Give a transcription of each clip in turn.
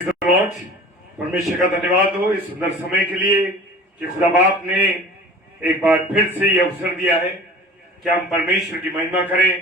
Lord, परमेश्वर का धन्यवाद हो इस सुंदर समय के लिए कि खुदा बाप ने एक बार फिर से ये अवसर दिया है कि हम परमेश्वर की महिमा करें,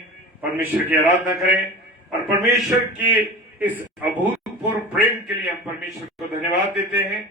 परमेश्वर की आराधना करें और परमेश्वर के इस अभूतपूर्व प्रेम के लिए हम परमेश्वर को धन्यवाद देते हैं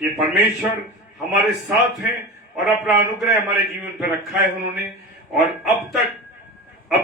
कि परमेश्वर हमारे साथ हैं और अपना अनुग्रह हमारे जीवन पर रखा है उन्होंने, और अब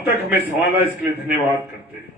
तक हमें संभाला, इसके लिए धन्यवाद करते हैं।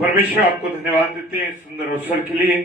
परमेश्वर आपको धन्यवाद देते हैं इस सुंदर अवसर के लिए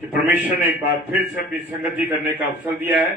कि परमेश्वर ने एक बार फिर से अपनी संगति करने का अवसर दिया है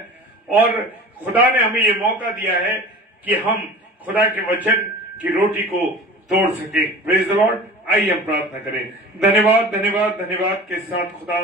और खुदा ने हमें ये मौका दिया है कि हम खुदा के वचन की रोटी को तोड़ सके। Praise the Lord. आइए हम प्रार्थना करें। धन्यवाद धन्यवाद धन्यवाद के साथ खुदा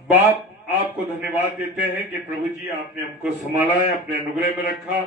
बाप आपको धन्यवाद देते हैं कि प्रभु जी आपने हमको संभाला है, अपने अनुग्रह में रखा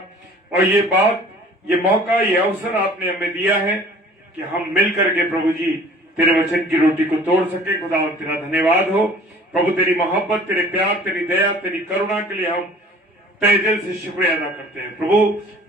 और ये मौका, ये अवसर आपने हमें दिया है कि हम मिल करके प्रभु जी तेरे वचन की रोटी को तोड़ सके। खुदा तेरा धन्यवाद हो प्रभु, तेरी मोहब्बत, तेरे प्यार, तेरी दया, तेरी करुणा के लिए हम तहे दिल से शुक्रिया अदा करते हैं। प्रभु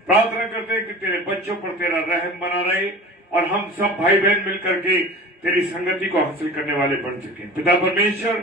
प्रार्थना करते हैं कि तेरे बच्चों पर तेरा रहम बना रहे और हम सब भाई बहन मिलकर के तेरी संगति को हासिल करने वाले बन सके। पिता परमेश्वर,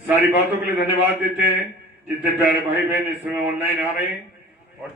सारी बातों के लिए धन्यवाद देते हैं। जितने प्यारे भाई बहन इस समय ऑनलाइन आ रहे हैं और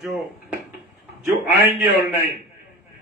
जो आएंगे ऑनलाइन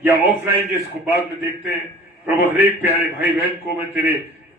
या ऑफलाइन जिसको बाद में देखते हैं, प्रभु हर एक प्यारे भाई बहन को मैं तेरे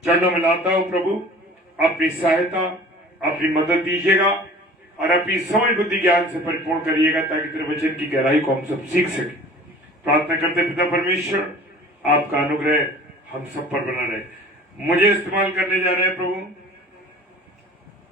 चरणों में लाता हूँ। प्रभु अपनी सहायता, अपनी मदद दीजिएगा और अपनी समझ बुद्धि ज्ञान से परिपूर्ण करिएगा ताकि तेरे वचन की गहराई को हम सब सीख सके। प्रार्थना करते पिता परमेश्वर, आपका अनुग्रह हम सब पर बना रहे। मुझे इस्तेमाल करने जा रहे हैं प्रभु,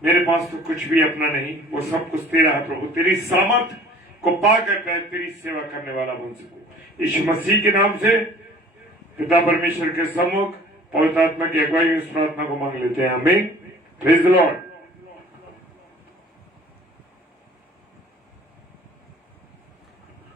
मेरे पास तो कुछ भी अपना नहीं, वो सब कुछ तेरा है प्रभु। तेरी सामर्थ को पाकर मैं तेरी सेवा करने वाला बन सकूं। यीशु मसीह के नाम से पिता परमेश्वर के सम्मुख पवित्र आत्मा की अगुवाई में इस प्रार्थना को मांग लेते हैं। आमीन। Praise the Lord.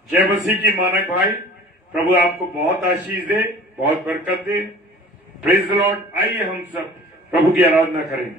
जय मसीह की मानक भाई, प्रभु आपको बहुत आशीष दे, बहुत बरकत दे। Praise the Lord. आइए हम सब प्रभु की आराधना करें।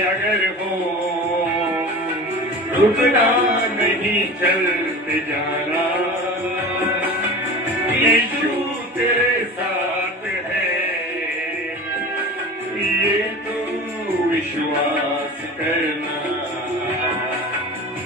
अगर हो रुकना नहीं, चलते जाना, यीशु तेरे साथ है, ये तो विश्वास करना।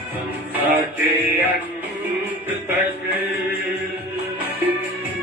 संसार के अंत तक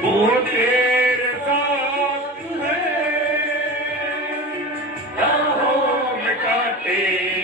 वो तेरे साथ है।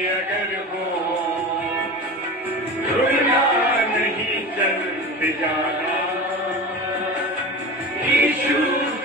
अगर हो रुकना नहीं, चलते जाना, यीशु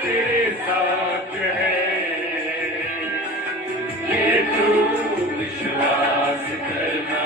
तेरे साथ है, ये तू विश्वास करना।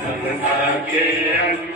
संसार के अंत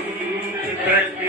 तक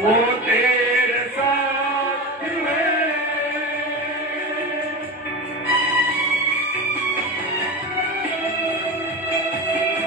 वो तेरे साथ है।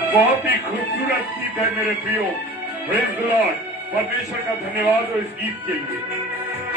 बहुत ही खूबसूरत गीत है मेरे प्रियो। Praise the Lord. परमेश्वर का धन्यवाद हो इस गीत के लिए।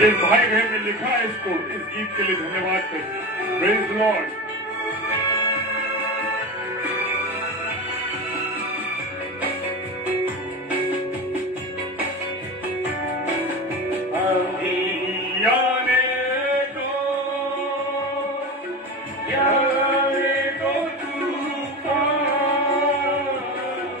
जिस भाई बहन ने लिखा है इसको, इस गीत के लिए धन्यवाद करते। Praise the Lord.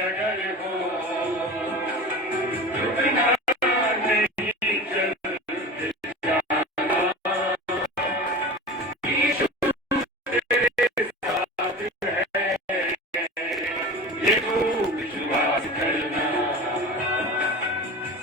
अगर हो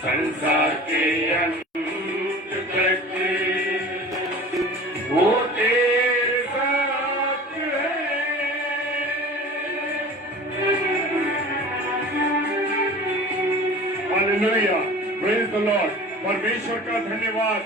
संसार के अंत तक वो तेरे साथ है। Hallelujah, praise the Lord. परमेश्वर का धन्यवाद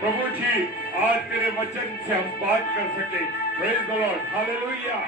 प्रभु जी, आज तेरे वचन से हम बात कर सके। Praise the Lord, hallelujah.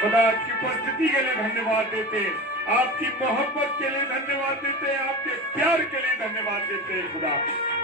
खुदा आपकी उपस्थिति के लिए धन्यवाद देते हैं, आपकी मोहब्बत के लिए धन्यवाद देते हैं, आपके प्यार के लिए धन्यवाद देते हैं खुदा।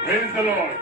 Praise the Lord,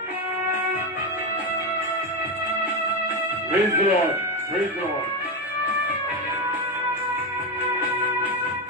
praise the Lord, praise the Lord.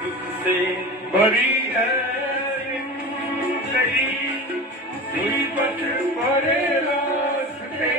तुझसे भरी है जिंदगी, मुसीबत भरे रास्ते,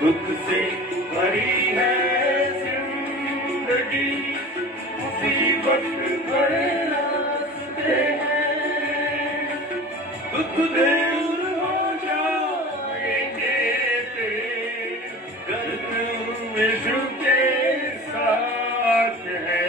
दुख से भरी है जिंदगी, मुसीबत भरे रास्ते हैं, दुख दूर हो जाएंगे तेरे, गर्द यीशु के साथ है।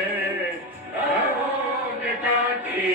राहों में कांटे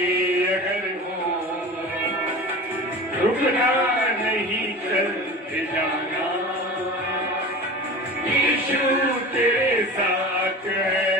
अगर हो, रुकना नहीं, चलते जाना, यीशु तेरे साथ है।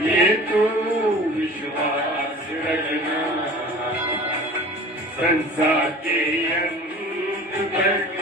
ये तो विश्वास रखना, संसार के अंत तक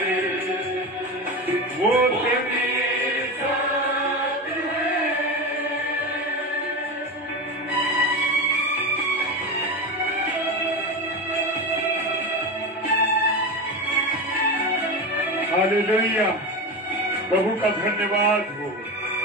वो तेरे साथ है। हालेलुया, प्रभु का धन्यवाद हो।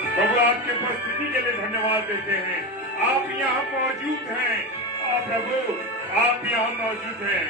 प्रभु आपके उपस्थिति के लिए धन्यवाद देते हैं। आप यहाँ मौजूद हैं, प्रभु आप यहाँ मौजूद हैं।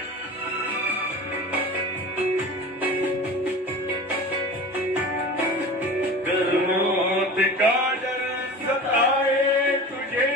मौत का डर सताए तुझे,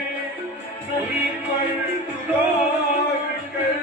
सही पर तू दौड़ कर,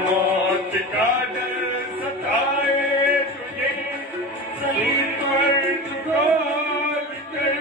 मौत का डर सताए तुझे, सही पर तू दौड़ कर,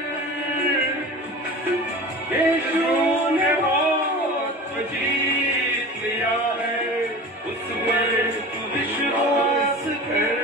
यीशु ने मौत को जीत लिया है, उस पर तू विश्वास कर।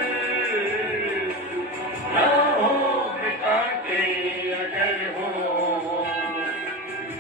राहों में कांटे अगर हो,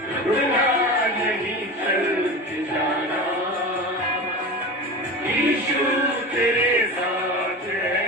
रुकना नहीं, चलते जाना, यीशु तेरे साथ है।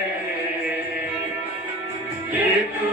ये तू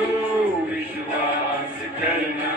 विश्वास करना,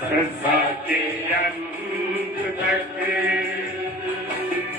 संसार के अंत तक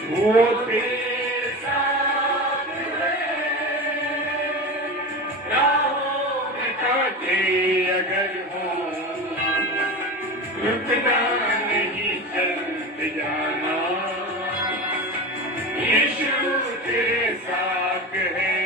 वो तेरे साथ है। राहों में कांटे अगर हो, रुकना नहीं, चलते जाना, यीशु तेरे साथ है।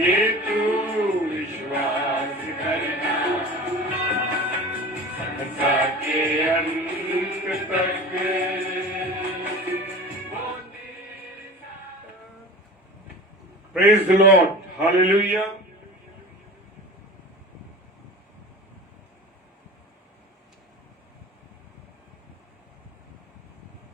ये तू विश्वास करना, संसार के अंत तक। Praise the Lord, hallelujah.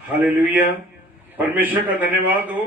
Hallelujah, परमेश्वर का धन्यवाद हो।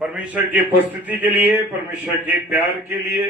परमेश्वर की उपस्थिति के लिए, परमेश्वर के प्यार के लिए,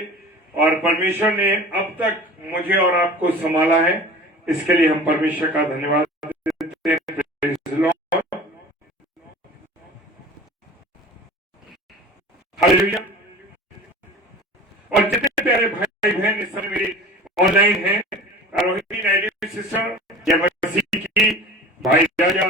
और परमेश्वर ने अब तक मुझे और आपको संभाला है, इसके लिए हम परमेश्वर का धन्यवाद देते हैं। Praise the Lord, hallelujah. और जितने प्यारे भाई बहन इस समय मेरे ऑनलाइन हैं, रोहिणी नायडू सिस्टर, जय मसीह की, भाई राजा,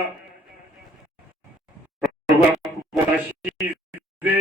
प्रभु आपको बहुत आशीष दे,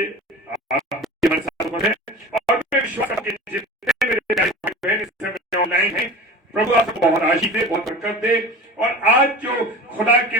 आप हमारे साथ बने। और मैं विश्वास करता हूं कि जितने मेरे प्यारे भाई बहन इस समय ऑनलाइन हैं, प्रभु आपको बहुत आशीष दे, बहुत बरकत दे। और आज जो खुदा के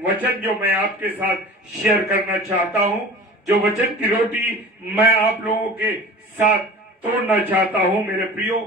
वचन जो मैं आपके साथ शेयर करना चाहता हूं, जो वचन की रोटी मैं आप लोगों के साथ तोड़ना चाहता हूं, मेरे प्रियो,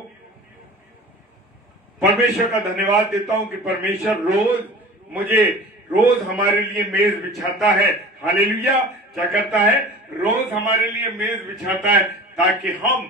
परमेश्वर का धन्यवाद देता हूं कि परमेश्वर रोज हमारे लिए मेज बिछाता है। हालेलुया, क्या करता है? रोज हमारे लिए मेज बिछाता है, ताकि हम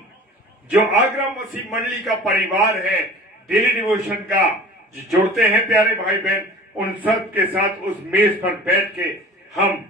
जो आगरा मसीह मंडली का परिवार है, डेली डिवोशन का जो जुड़ते हैं प्यारे भाई बहन, उन सब के साथ उस मेज पर बैठ के हम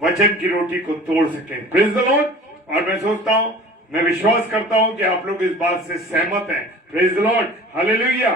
वचन की रोटी को तोड़ सकें। Praise the Lord. और मैं सोचता हूं, मैं विश्वास करता हूं कि आप लोग इस बात से सहमत हैं। Praise the Lord, hallelujah.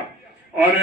और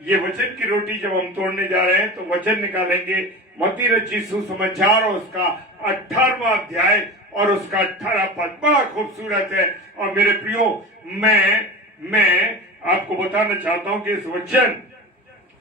ये वचन की रोटी जब हम तोड़ने जा रहे हैं तो वचन निकालेंगे मत्ती रचित सुसमाचार और उसका 18वां अध्याय और उसका 18 पद। बड़ा खूबसूरत है। और मेरे प्रियो, मैं आपको बताना चाहता हूं कि इस वचन,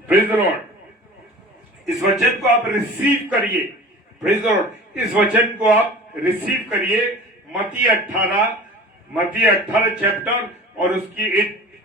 प्रेज द लॉर्ड, इस वचन को आप रिसीव करिए। प्रेज द लॉर्ड, इस वचन को आप रिसीव करिए। मत्ती 18 चैप्टर और उसकी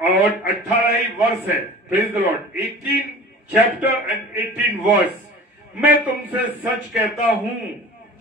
18 ही वर्ष है। Praise the Lord, 18 chapter and 18 verse. मैं तुमसे सच कहता हूं,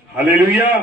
हालेलुया।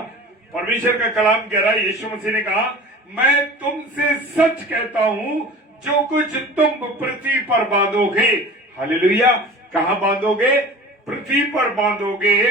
परमेश्वर का कलाम कह रहा है, यीशु मसीह ने कहा, मैं तुमसे सच कहता हूं, जो कुछ तुम पृथ्वी पर बांधोगे, हालेलुया, कहां बांधोगे? पृथ्वी पर बांधोगे,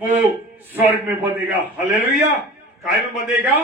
वो स्वर्ग में बंधेगा। हालेलुया। काय में बंधेगा?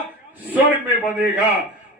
स्वर्ग में बंधेगा।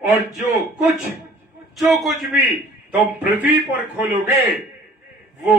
और जो कुछ भी तुम पृथ्वी पर खोलोगे, वो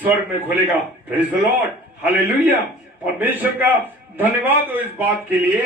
स्वर्ग में खोलेगा। Praise the Lord, hallelujah. परमेश्वर का धन्यवाद हो इस बात के लिए,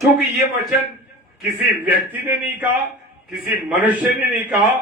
क्योंकि ये वचन किसी व्यक्ति ने नहीं कहा, किसी मनुष्य ने नहीं कहा,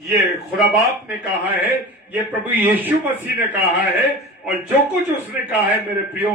ये खुदा बाप ने कहा है, ये प्रभु यीशु मसीह ने कहा है। और जो कुछ उसने कहा है मेरे प्रियो,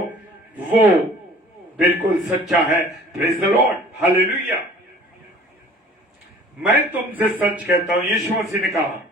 वो बिल्कुल सच्चा है। Praise the Lord, hallelujah. मैं तुमसे सच कहता हूं, यीशु मसीह ने कहा,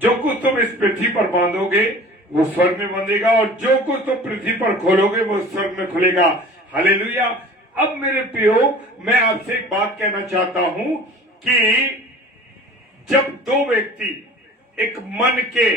जो कुछ तुम इस पृथ्वी पर बांधोगे वो स्वर्ग में बंधेगा, और जो कुछ तुम पृथ्वी पर खोलोगे वो स्वर्ग में खुलेगा। हालेलुया। अब मेरे प्रियो, मैं आपसे एक बात कहना चाहता हूं कि जब दो व्यक्ति एक मन के,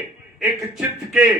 एक चित्त के,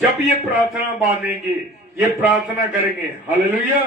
जब ये प्रार्थना बांधेंगे, ये प्रार्थना करेंगे, हालेलुया,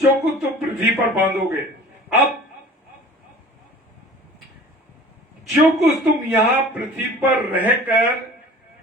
जो कुछ तुम पृथ्वी पर बांधोगे, अब जो कुछ तुम यहां पृथ्वी पर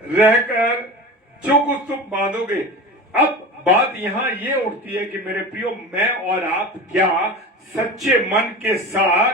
रहकर जो कुछ तुम बांधोगे। अब बात यहां ये उठती है कि मेरे प्रियो, मैं और आप क्या सच्चे मन के साथ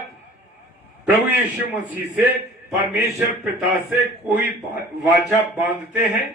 प्रभु यीशु मसीह से, परमेश्वर पिता से कोई वाचा बांधते हैं?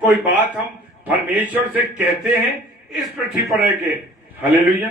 कोई बात हम परमेश्वर से कहते हैं इस पृथ्वी पर रह के? Hallelujah,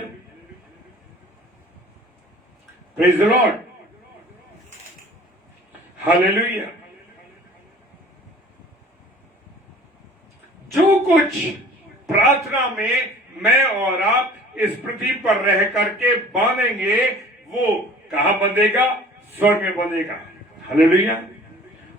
praise the Lord, hallelujah. जो कुछ प्रार्थना में मैं और आप इस पृथ्वी पर रह करके बांधेंगे, वो कहां बंधेगा? स्वर्ग में बंधेगा। हालेलुया।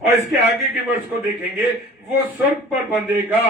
और इसके आगे के वर्ष को देखेंगे, वो स्वर्ग पर बंधेगा,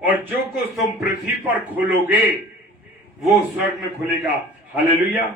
और जो कुछ तुम पृथ्वी पर खोलोगे वो स्वर्ग में खुलेगा। हालेलुया।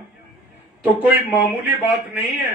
तो कोई मामूली बात नहीं है,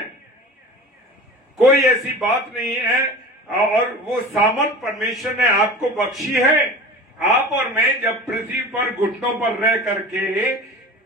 कोई ऐसी बात नहीं है, और वो सामर्थ परमेश्वर ने आपको बख्शी है। आप और मैं जब पृथ्वी पर घुटनों पर रह करके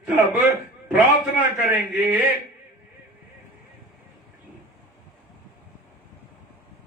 तब प्रार्थना करेंगे,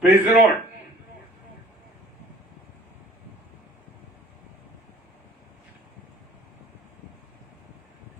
प्रेज द लॉर्ड,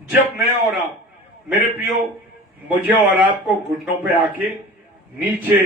जब मैं और आप, मेरे प्रियो, मुझे और आपको घुटनों पे आके नीचे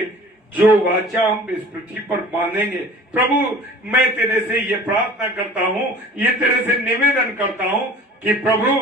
जो वाचा हम इस पृथ्वी पर बांधेंगे, प्रभु मैं तेरे से ये प्रार्थना करता हूं, ये तेरे से निवेदन करता हूं कि प्रभु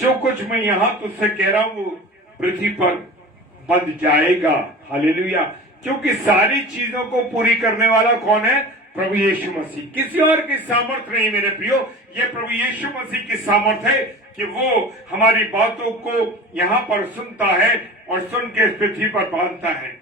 जो कुछ मैं यहां तुझसे कह रहा हूं वो पृथ्वी पर बंध जाएगा। हालेलुया। क्योंकि सारी चीजों को पूरी करने वाला कौन है? प्रभु यीशु मसीह। किसी और की सामर्थ नहीं मेरे प्रियो, ये प्रभु यीशु मसीह की सामर्थ है कि वो हमारी बातों को यहां पर सुनता है और सुन के इस पृथ्वी पर बांधता है।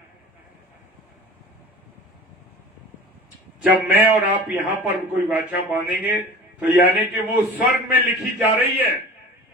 जब मैं और आप यहां पर कोई वाचा बांधेंगे तो यानी कि वो स्वर्ग में लिखी जा रही है।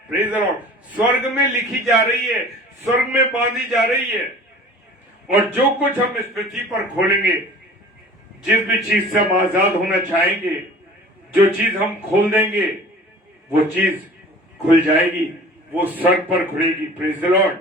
प्रेज द लॉर्ड, स्वर्ग में लिखी जा रही है, स्वर्ग में बांधी जा रही है। और जो कुछ हम इस पृथ्वी पर खोलेंगे, जिस भी चीज से हम आजाद होना चाहेंगे, जो चीज हम खोल देंगे वो चीज खुल जाएगी, वो स्वर्ग पर खुलेगी। Praise the Lord,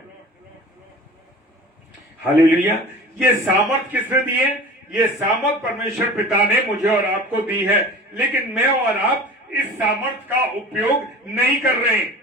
hallelujah. ये सामर्थ किसने दी है? ये सामर्थ परमेश्वर पिता ने मुझे और आपको दी है, लेकिन मैं और आप इस सामर्थ का उपयोग नहीं कर रहे हैं।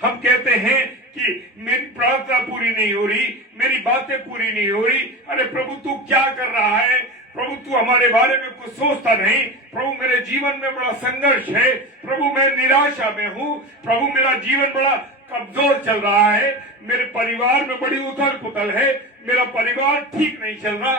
हम कहते हैं कि मेरी प्रार्थना पूरी नहीं हो रही, मेरी बातें पूरी नहीं हो रही, अरे प्रभु तू क्या कर रहा है, प्रभु तू हमारे बारे में कुछ सोचता नहीं, प्रभु मेरे जीवन में बड़ा संघर्ष है, प्रभु मैं निराशा में हूँ, प्रभु मेरा जीवन बड़ा कमजोर चल रहा है, मेरे परिवार में बड़ी उथल पुथल है, मेरा परिवार ठीक नहीं चल रहा।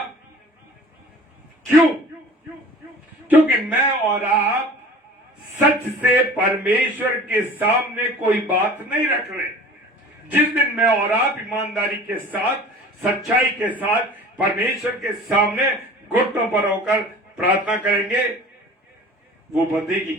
क्यों? क्योंकि मैं और आप सच से परमेश्वर के सामने कोई बात नहीं रख रहे। जिस दिन मैं और आप ईमानदारी के साथ, सच्चाई के साथ परमेश्वर के सामने घुटनों पर होकर प्रार्थना करेंगे, वो बंदेगी,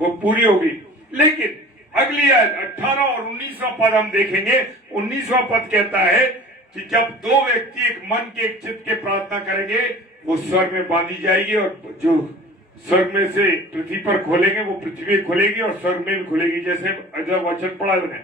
वो पूरी होगी। लेकिन अगली 18 और 19वां पद हम देखेंगे। 19वां पद कहता है कि जब दो व्यक्ति एक मन के एक चित्त के प्रार्थना करेंगे, वो स्वर्ग में बांधी जाएगी, और जो स्वर्ग में से पृथ्वी पर खोलेंगे वो पृथ्वी में खुलेगी और स्वर्ग में भी खुलेगी। जैसे अजब वचन पढ़ा मैंने।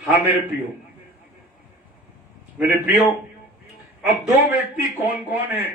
हाँ मेरे प्रियो, अब दो व्यक्ति कौन कौन है?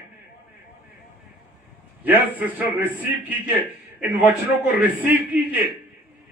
यस सिस्टर, रिसीव कीजिए, इन वचनों को रिसीव कीजिए,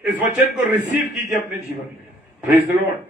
इस वचन को रिसीव कीजिए अपने जीवन में। Praise the Lord.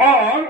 और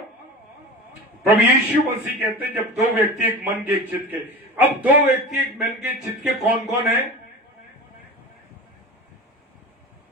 प्रभु यीशु मसीह कहते हैं जब दो व्यक्ति एक मन के एक चित्त के। अब दो व्यक्ति एक मन के चित्त के कौन कौन है?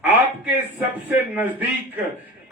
आपके सबसे नजदीक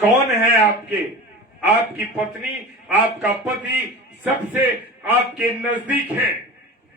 कौन है? आपकी पत्नी, आपका पति सबसे आपके नजदीक है।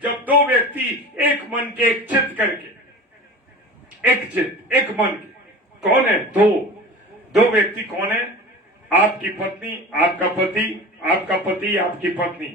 जब दो व्यक्ति एक मन के एक चित्त करके, एक चित्त एक मन के, कौन है? दो व्यक्ति कौन है? आपकी पत्नी, आपका पति, आपका पति, आपकी पत्नी।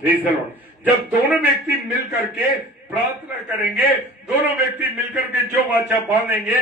Praise the Lord. जब दोनों व्यक्ति मिलकर के प्रार्थना करेंगे, दोनों व्यक्ति मिलकर के जो वाचा बांधेंगे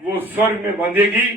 वो स्वर्ग में बांधेगी,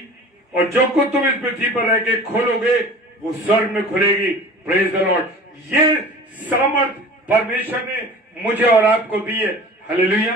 और जो कुछ तुम इस पृथ्वी पर रह के खोलोगे वो स्वर्ग में खुलेगी। Praise the Lord. ये सामर्थ परमेश्वर ने मुझे और आपको दी है। हालेलुया।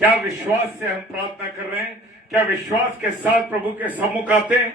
क्या विश्वास से हम प्रार्थना कर रहे हैं? क्या विश्वास के साथ प्रभु के सम्मुख आते हैं?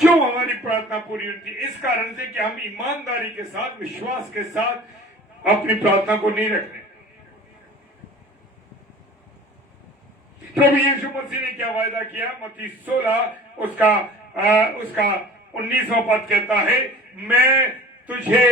क्यों हमारी प्रार्थना पूरी होती है? इस कारण से कि हम ईमानदारी के साथ, विश्वास के साथ अपनी प्रार्थना को नहीं रख रहे। प्रभु यीशु मसीह ने क्या वायदा किया? मत्ती 16 उसका 19वां पद कहता है, मैं तुझे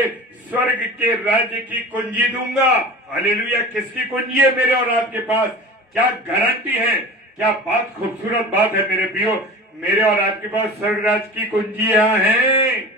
स्वर्ग के राज्य की कुंजी दूंगा। हालेलुया। किसकी कुंजी है मेरे और आपके पास? क्या गारंटी है? क्या बात, खूबसूरत बात है मेरे प्रियो। मेरे और आपके पास स्वर्ग राज्य की कुंजियां हैं।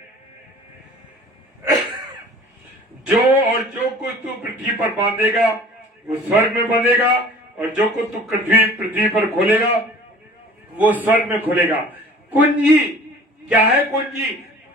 जो कुछ तू पृथ्वी पर बांधेगा वो स्वर्ग में बांधेगा, और जो कुछ तू पृथ्वी पर खोलेगा वो स्वर्ग में खुलेगा। कुंजी क्या है? कुंजी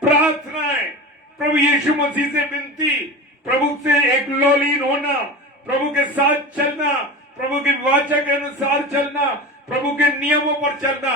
प्रार्थना है। प्रभु यीशु मसीह से विनती, प्रभु से एक लौलीन होना, प्रभु के साथ चलना, प्रभु की वाचा के अनुसार चलना, प्रभु के नियमों पर चलना।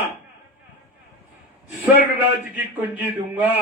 स्वर्ग राज्य की कुंजी दूंगा।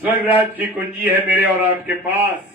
स्वर्ग राज्य की कुंजी है मेरे और आपके पास।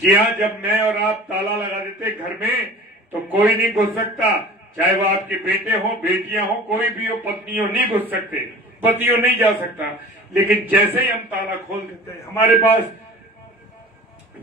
जी हाँ, जब मैं और आप ताला लगा देते घर में तो कोई नहीं घुस सकता, चाहे वो आपके बेटे हो, बेटियां हो, कोई भी हो, पत्नी हो, नहीं घुस सकते, पतियों नहीं जा सकता। लेकिन जैसे ही हम ताला खोल देते हैं, हमारे पास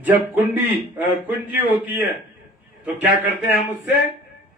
जब कुंजी होती है तो क्या करते हैं? हम उससे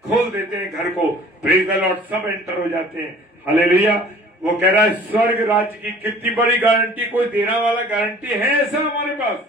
खोल देते हैं घर को। Praise the Lord. सब एंटर हो जाते हैं। हालेलुया। वो कह रहा है स्वर्ग राज्य की कितनी बड़ी गारंटी, कोई देने वाला गारंटी है ऐसा हमारे पास?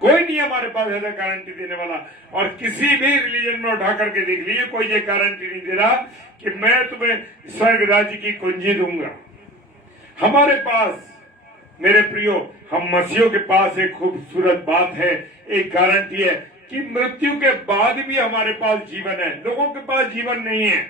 कोई नहीं हमारे पास ऐसा गारंटी देने वाला। और किसी भी रिलीजन में उठा करके देख लीजिए, कोई ये गारंटी नहीं दे रहा कि मैं तुम्हें स्वर्ग राज्य की कुंजी दूंगा। हमारे पास मेरे प्रियो, हम मसीहों के पास एक खूबसूरत बात है, एक गारंटी है कि मृत्यु के बाद भी हमारे पास जीवन है। लोगों के पास जीवन नहीं है।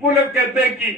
वो लोग कहते हैं कि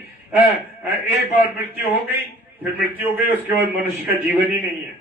एक बार मृत्यु हो गई, फिर मृत्यु हो गई, उसके बाद मनुष्य का जीवन ही नहीं है।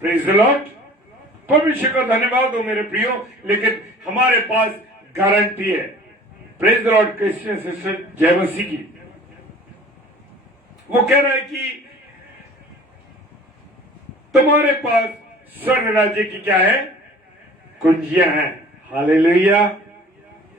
Praise the Lord. परमेश्वर का धन्यवाद हो मेरे प्रियो। लेकिन हमारे पास गारंटी है। Praise the Lord. Christian sister जय मसीह की, वो कह रहा है कि तुम्हारे पास स्वर्ग राज्य की क्या है? कुंजियां हैं। हालेलुया।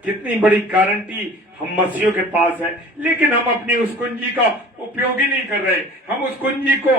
कितनी बड़ी गारंटी हम मसीहों के पास है। लेकिन हम अपनी उस कुंजी का उपयोग ही नहीं कर रहे। हम उस कुंजी को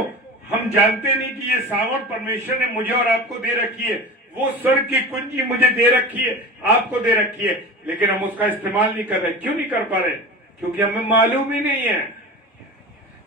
हम जानते नहीं कि ये सामर्थ परमेश्वर ने मुझे और आपको दे रखी है। वो स्वर्ग की कुंजी मुझे दे रखी है, आपको दे रखी है, लेकिन हम उसका इस्तेमाल नहीं कर रहे। क्यों नहीं कर पा रहे? क्योंकि हमें मालूम ही नहीं है।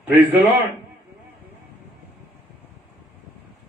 Praise the Lord.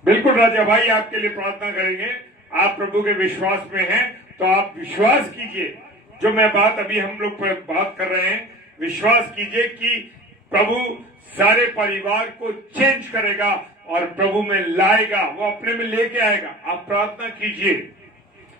बिल्कुल राजा भाई आपके लिए प्रार्थना करेंगे। आप प्रभु के विश्वास में हैं तो आप विश्वास कीजिए, जो मैं बात अभी हम लोग पर बात कर रहे हैं, विश्वास कीजिए कि प्रभु सारे परिवार को चेंज करेगा और प्रभु में लाएगा, वो अपने में लेके आएगा। आप प्रार्थना कीजिए।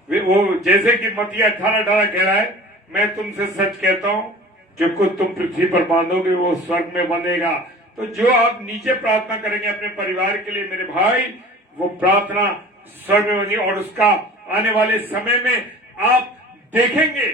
वो जैसे कि मत्ती 18:18 कह रहा है, मैं तुमसे सच कहता हूं, जो कुछ तुम पृथ्वी पर बांधोगे वो स्वर्ग में बंधेगा। तो जो आप नीचे प्रार्थना करेंगे अपने परिवार के लिए मेरे भाई, वो प्रार्थना स्वर्ग में बंधेगी। और उसका आने वाले समय में आप देखेंगे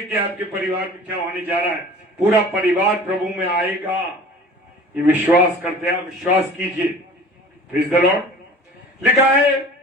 कि आपके परिवार में क्या होने जा रहा है। पूरा परिवार प्रभु में आएगा, ये विश्वास करते हैं। विश्वास कीजिए। Praise the Lord. लिखा है,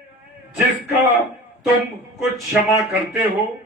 जिसका तुम कुछ क्षमा करते हो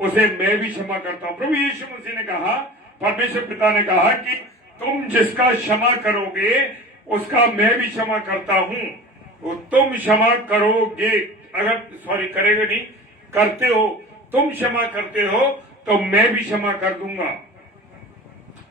उसे मैं भी क्षमा करता हूं। प्रभु यीशु मसीह ने कहा, परमेश्वर पिता ने कहा कि तुम जिसका क्षमा करोगे उसका मैं भी क्षमा करता हूं। वो तुम क्षमा करोगे, अगर करेगे नहीं, करते हो, तुम क्षमा करते हो तो मैं भी क्षमा कर दूंगा,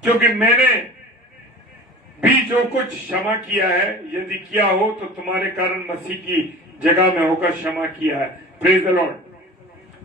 क्योंकि मैंने भी जो कुछ क्षमा किया है, यदि किया हो तो तुम्हारे कारण मसीह की जगह में होकर क्षमा किया है। Praise the Lord.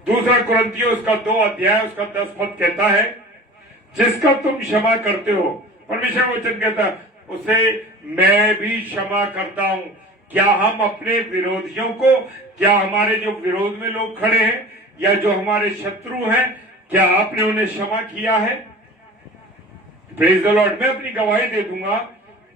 दूसरा कुरिन्थियों उसका 2 अध्याय उसका 10 पद कहता है, जिसका तुम क्षमा करते हो, परमेश्वर वचन कहता है, उसे मैं भी क्षमा करता हूं। क्या हम अपने विरोधियों को, क्या हमारे जो विरोध में लोग खड़े हैं या जो हमारे शत्रु हैं, क्या आपने उन्हें क्षमा किया है? Praise the Lord. मैं अपनी गवाही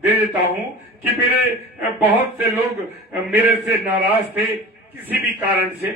दे देता हूं कि मेरे बहुत से लोग मेरे से नाराज थे किसी भी कारण से,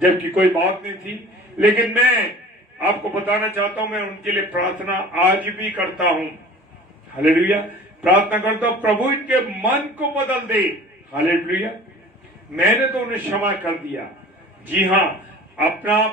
जबकि कोई बात नहीं थी, लेकिन मैं आपको बताना चाहता हूं, मैं उनके लिए प्रार्थना आज भी करता हूं। हालेलुया। प्रार्थना करता हूं प्रभु इनके मन को बदल दे। हालेलुया। मैंने तो उन्हें क्षमा कर दिया। जी हां, अपना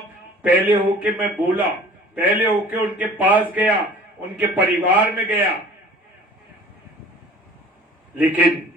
पहले होके मैं बोला, पहले होके उनके पास गया, उनके परिवार में गया, लेकिन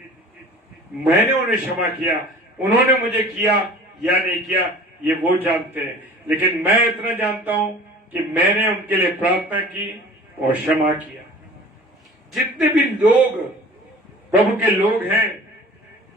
मैंने उन्हें क्षमा किया। उन्होंने मुझे किया या नहीं किया ये वो जानते हैं, लेकिन मैं इतना जानता हूं कि मैंने उनके लिए प्रार्थना की और क्षमा किया। जितने भी लोग प्रभु के लोग हैं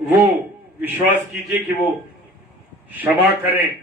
वो विश्वास कीजिए कि वो क्षमा करें,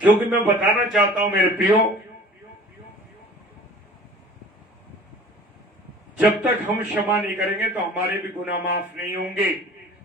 क्योंकि मैं बताना चाहता हूं मेरे प्रियो, जब तक हम क्षमा नहीं करेंगे तो हमारे भी गुनाह माफ नहीं होंगे।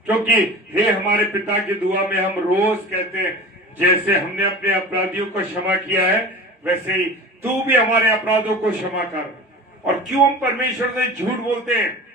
क्योंकि हे हमारे पिता की दुआ में हम रोज कहते हैं, जैसे हमने अपने अपराधियों को क्षमा किया है वैसे ही तू भी हमारे अपराधों को क्षमा कर। और क्यों हम परमेश्वर से झूठ बोलते हैं?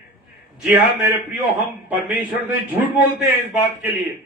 जी हाँ मेरे प्रियो, हम परमेश्वर से झूठ बोलते हैं इस बात के लिए,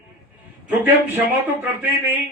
क्योंकि हम क्षमा तो करते ही नहीं।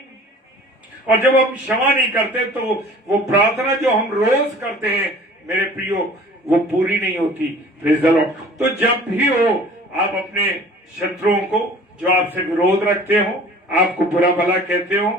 और जब हम क्षमा नहीं करते तो वो प्रार्थना जो हम रोज करते हैं मेरे प्रियो, वो पूरी नहीं होती। Praise the Lord. तो जब भी हो आप अपने शत्रुओं को, जो आपसे विरोध रखते हो, आपको बुरा भला कहते हो,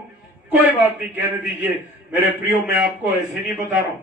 कोई बात नहीं, कहने दीजिए। मेरे प्रियो, मैं आपको ऐसे नहीं बता रहा हूं,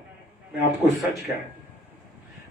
मैं आपको सच कह रहा हूं।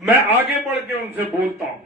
मैं आगे बढ़ के उनसे बोलता हूं।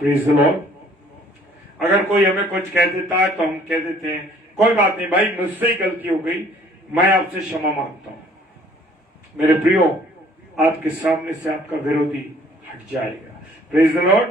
Praise the Lord. अगर कोई हमें कुछ कह देता है तो हम कह देते हैं, कोई बात नहीं भाई, मुझसे ही गलती हो गई, मैं आपसे क्षमा मांगता हूं। मेरे प्रियो, आपके सामने से आपका विरोधी हट जाएगा। Praise the Lord.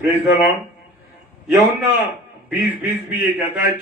Praise the Lord. यूहन्ना 20:20 भी ये कहता है,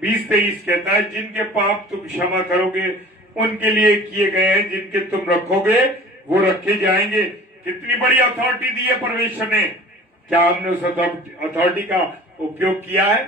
20:23 कहता है, जिनके पाप तुम क्षमा करोगे उनके लिए किए गए हैं, जिनके तुम रखोगे वो रखे जाएंगे। कितनी बड़ी अथॉरिटी दी है परमेश्वर ने। क्या हमने उस अथॉरिटी का उपयोग किया है?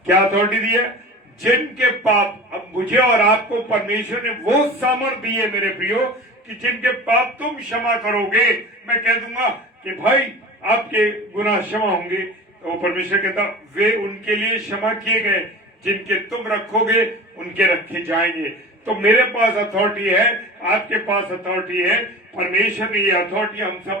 क्या अथॉरिटी दी है? जिनके पाप, अब मुझे और आपको परमेश्वर ने वो सामर्थ दी है मेरे प्रियो, कि जिनके पाप तुम क्षमा करोगे, मैं कह दूंगा कि भाई आपके गुनाह क्षमा होंगे, तो परमेश्वर कहता वे उनके लिए क्षमा किए गए, जिनके तुम रखोगे उनके रखे जाएंगे। तो मेरे पास अथॉरिटी है, आपके पास अथॉरिटी है। परमेश्वर ने ये अथॉरिटी हम सब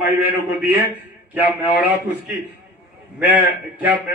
भाई बहनों को दी है। क्या मैं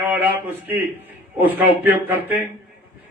और आप उसका उपयोग करते हैं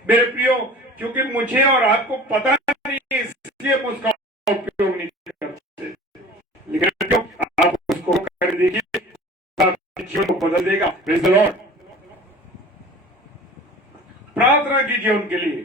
मेरे प्रियो? क्योंकि मुझे और आपको पता नहीं, इसलिए हम उसका उपयोग नहीं करते। लेकिन आप उसको कर दीजिए, जीवन को बदल देगा। Praise the Lord. प्रार्थना कीजिए उनके लिए।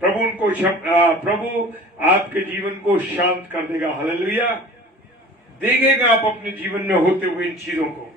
प्रभु आपके जीवन को शांत कर देगा। हालेलुया। देखेगा आप अपने जीवन में होते हुए इन चीजों को।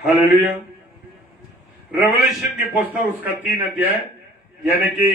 हालेलुया। रेवलेशन की पुस्तक उसका 3 अध्याय यानी कि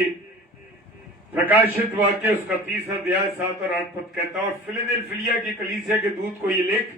प्रकाशित वाक्य उसका 30 अध्याय 7 और 8 पद कहता है, और फिलदेल्फिया की कलीसिया के दूत को ये लिख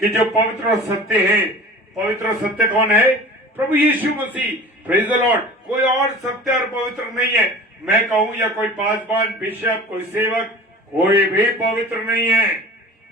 कि जो पवित्र और सत्य है। पवित्र और सत्य कौन है? प्रभु Yeshu Masih. Praise the Lord. कोई और सत्य और पवित्र नहीं है। मैं कहूं या कोई पासवान, बिशप, कोई सेवक, कोई भी पवित्र नहीं है।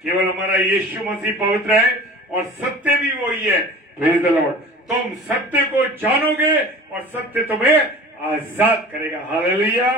केवल हमारा यीशु मसीह पवित्र है और सत्य भी वही है। Praise the Lord. तुम सत्य को जानोगे और सत्य तुम्हें आजाद करेगा। हालेलुया।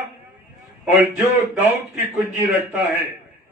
और जो दाऊद की कुंजी रखता है,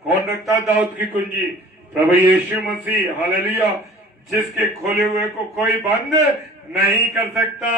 कौन रखता है दाऊद की कुंजी? प्रभु यीशु मसीह। हालेलुया। जिसके खोले हुए को कोई बंद नहीं कर सकता।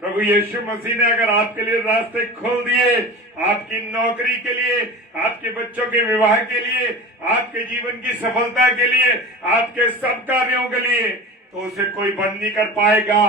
प्रभु यीशु मसीह ने अगर आपके लिए रास्ते खोल दिए, आपकी नौकरी के लिए, आपके बच्चों के विवाह के लिए, आपके जीवन की सफलता के लिए, आपके सब कार्यों के लिए, तो उसे कोई बंद नहीं कर पाएगा।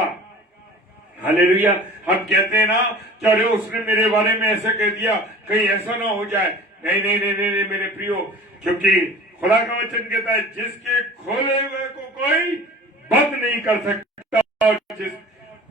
हालेलुया। हम कहते हैं ना, चलो उसने मेरे बारे में ऐसा कह दिया, कहीं ऐसा ना हो जाए। नहीं नहीं नहीं नहीं, नहीं मेरे प्रियो, क्योंकि खुदा का वचन कहता है जिसके खोले हुए को कोई बंद नहीं कर सकता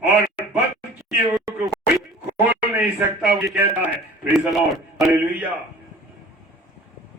और बंद किए हुए को कोई खोल नहीं सकता। वो कहता है। Praise the Lord. हालेलुया।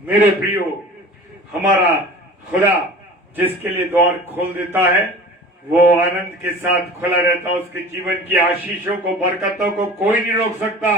मेरे प्रियो, हमारा खुदा जिसके लिए द्वार खोल देता है वो आनंद के साथ खुला रहता है। उसके जीवन की आशीषों को, बरकतों को कोई नहीं रोक सकता।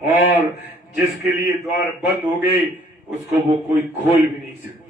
और जिसके लिए द्वार बंद हो गई उसको वो कोई खोल भी नहीं सकता।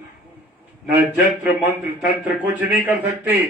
ना जंत्र मंत्र तंत्र कुछ नहीं कर सकते।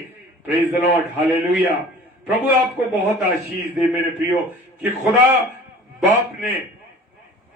Praise the Lord. हालेलुया। प्रभु आपको बहुत आशीष दे मेरे प्रियो, कि खुदा बाप ने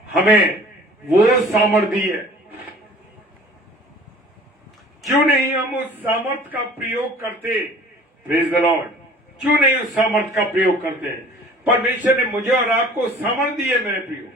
हमें वो सामर्थ दी है। क्यों नहीं हम उस सामर्थ का प्रयोग करते? Praise the Lord. क्यों नहीं उस सामर्थ का प्रयोग करते? परमेश्वर ने मुझे और आपको सामर्थ दी है मेरे प्रियो।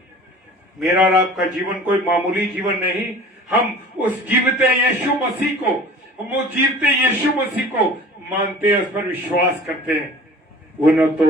मेरा और आपका जीवन कोई मामूली जीवन नहीं। हम उस जीवते यीशु मसीह को, हम उस जीवते यीशु मसीह को मानते हैं, उस पर विश्वास करते हैं। वो न तो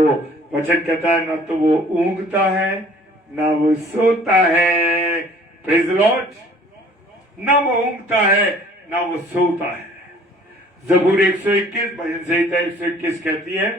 वचन कहता है, न तो वो ऊँघता है न वो सोता है। Praise the Lord. न वो ऊँघता है न वो सोता है। जबूर 121 भजन संहिता 121 कहती है,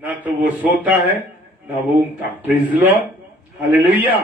ना तो वो सोता है ना वो ऊँघता। Praise the Lord. हालेलुया।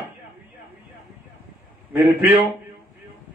मेरे प्रियो,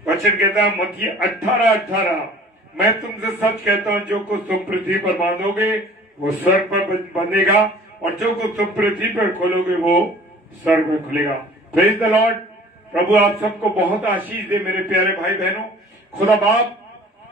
वचन कहता है मत्ती 18:18, मैं तुमसे सच कहता हूं जो कुछ तुम पृथ्वी पर बांधोगे वो स्वर्ग पर बंधेगा और जो कुछ तुम पृथ्वी पर खोलोगे वो स्वर्ग में खुलेगा। Praise the Lord. प्रभु आप सबको बहुत आशीष दे मेरे प्यारे भाई बहनों। खुदा बाप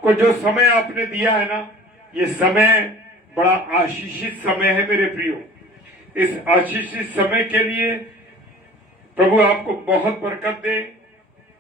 को जो समय आपने दिया है ना, ये समय बड़ा आशीषित समय है मेरे प्रियो। इस आशीषित समय के लिए प्रभु आपको बहुत बरकत दे।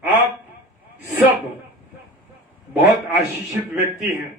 आप सब बहुत आशीषित व्यक्ति हैं।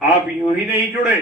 आप यूं ही नहीं जुड़े,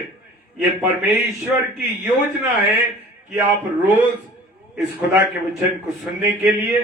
ये परमेश्वर की योजना है कि आप रोज इस खुदा के वचन को सुनने के लिए,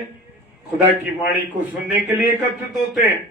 खुदा की वाणी को सुनने के लिए एकत्रित होते हैं।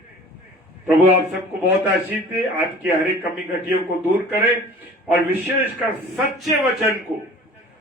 प्रभु आप सबको बहुत आशीष दे, आपकी हर एक कमी घटियों को दूर करे और विशेषकर सच्चे वचन को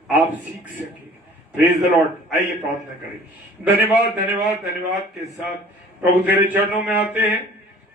आप सीख सके। Praise the Lord. आइए प्रार्थना करें। धन्यवाद धन्यवाद धन्यवाद के साथ प्रभु तेरे चरणों में आते हैं,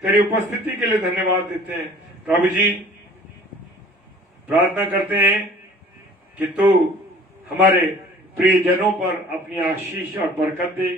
तेरी उपस्थिति के लिए धन्यवाद देते हैं। प्रभु जी प्रार्थना करते हैं कि तू हमारे प्रियजनों पर अपनी आशीष और बरकत दे।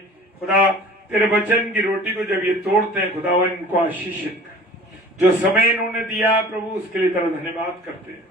खुदा तेरे वचन की रोटी को जब ये तोड़ते हैं, खुदावन इनको आशीषित कर। जो समय इन्होंने दिया प्रभु उसके लिए तेरा धन्यवाद करते हैं।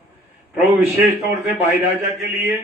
प्रभु विशेष तौर से भाई राजा के लिए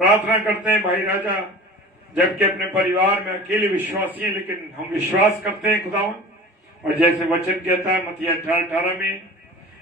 प्रार्थना करते हैं। भाई राजा जबकि अपने परिवार में अकेले विश्वासी हैं, लेकिन हम विश्वास करते हैं खुदावन, और जैसे वचन कहता है मत्ती 18:18 में,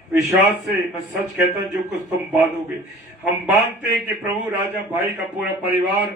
विश्वास से मैं सच कहता हूं जो कुछ तुम बांधोगे। हम बांधते हैं कि प्रभु राजा भाई का पूरा परिवार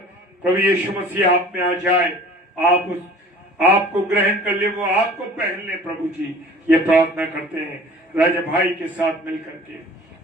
प्रभु यीशु मसीह आप में आ जाए, आपको ग्रहण कर ले, वो आपको पहन ले। प्रभु जी ये प्रार्थना करते हैं राजा भाई के साथ मिलकर के।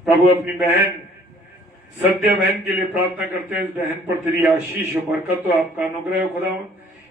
प्रभु अपनी बहन सद्या बहन के लिए प्रार्थना करते हैं। इस बहन पर तेरी आशीष और बरकत हो, आपका अनुग्रह हो खुदावन।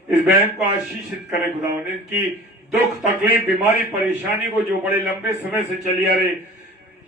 इस बहन को आशीषित करे खुदावन। इनकी दुख तकलीफ बीमारी परेशानी को जो बड़े लंबे समय से चली आ रही,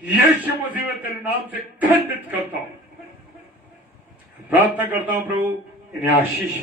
यीशु मसीह में तेरे नाम से खंडित करता हूं। प्रार्थना करता हूं प्रभु इन्हें आशीष,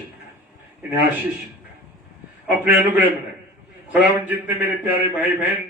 इन्हें आशीष अपने अनुग्रह में रख। खुदावन जितने मेरे प्यारे भाई बहन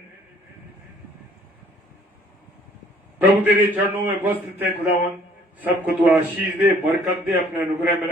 प्रभु तेरे चरणों में उपस्थित है, खुदावन सबको तू आशीष दे, बरकत दे, अपने अनुग्रह में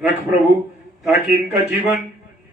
रख प्रभु, ताकि इनका जीवन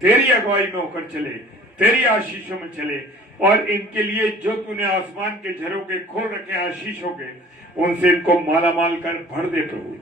तेरी अगुवाई में होकर चले, तेरी आशीषों में चले, और इनके लिए जो तूने आसमान के झरोखे खोल रखे आशीषों के, उनसे इनको मालामाल कर भर दे प्रभु।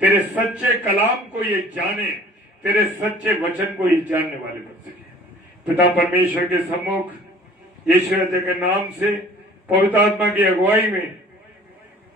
तेरे सच्चे कलाम को ये जाने, तेरे सच्चे वचन को ये जानने वाले बन सके। पिता परमेश्वर के सम्मुख यीशु मसीह के नाम से पवित्र आत्मा की अगुवाई में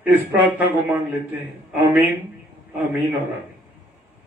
इस प्रार्थना को मांग लेते हैं। आमीन, आमीन और आमीन।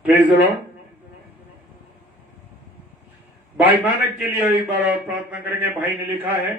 Praise the Lord. भाई मानक के लिए एक बार और प्रार्थना करेंगे। भाई ने लिखा है,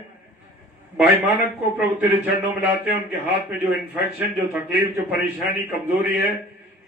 भाई मानक को प्रभु तेरे चरणों में लाते हैं। उनके हाथ में जो इन्फेक्शन, जो तकलीफ, जो परेशानी, कमजोरी है,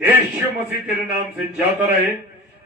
यीशु मसीह तेरे नाम से जाता रहे,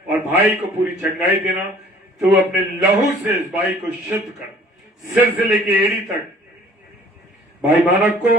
और भाई को पूरी चंगाई देना। तू अपने लहू से इस भाई को शुद्ध कर, सिर से लेके एड़ी तक। भाई मानक को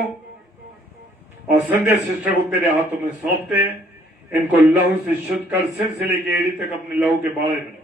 और संध्या सिस्टर को तेरे हाथों में सौंपते हैं। इनको लहू से शुद्ध कर, सिर से लेके एड़ी तक अपने लहू के बाड़े में।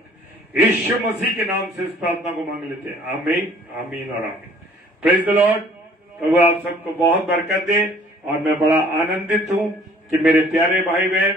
यीशु मसीह के नाम से इस प्रार्थना को मांग लेते हैं। आमीन, आमीन और आमीन। Praise the Lord. प्रभु आप सबको बहुत बरकत दे। और मैं बड़ा आनंदित हूं कि मेरे प्यारे भाई बहन,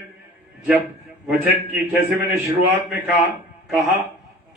जब वचन की, जैसे मैंने शुरुआत में कहा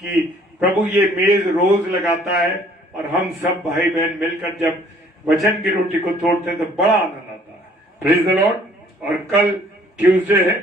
कि प्रभु ये मेज रोज लगाता है, और हम सब भाई बहन मिलकर जब वचन की रोटी को तोड़ते हैं तो बड़ा आनंद आता है। Praise the Lord. और कल ट्यूसडे है,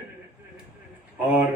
और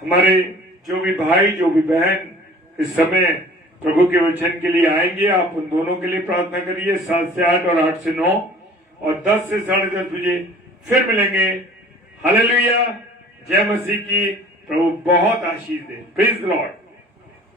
हमारे जो भी भाई, जो भी बहन इस समय प्रभु के वचन के लिए आएंगे, आप उन दोनों के लिए प्रार्थना करिए। 7 से 8 और 8 से 9 और 10 से 10:30 बजे फिर मिलेंगे। हालेलुया, जय मसीह की। प्रभु बहुत आशीष दे। Praise the Lord.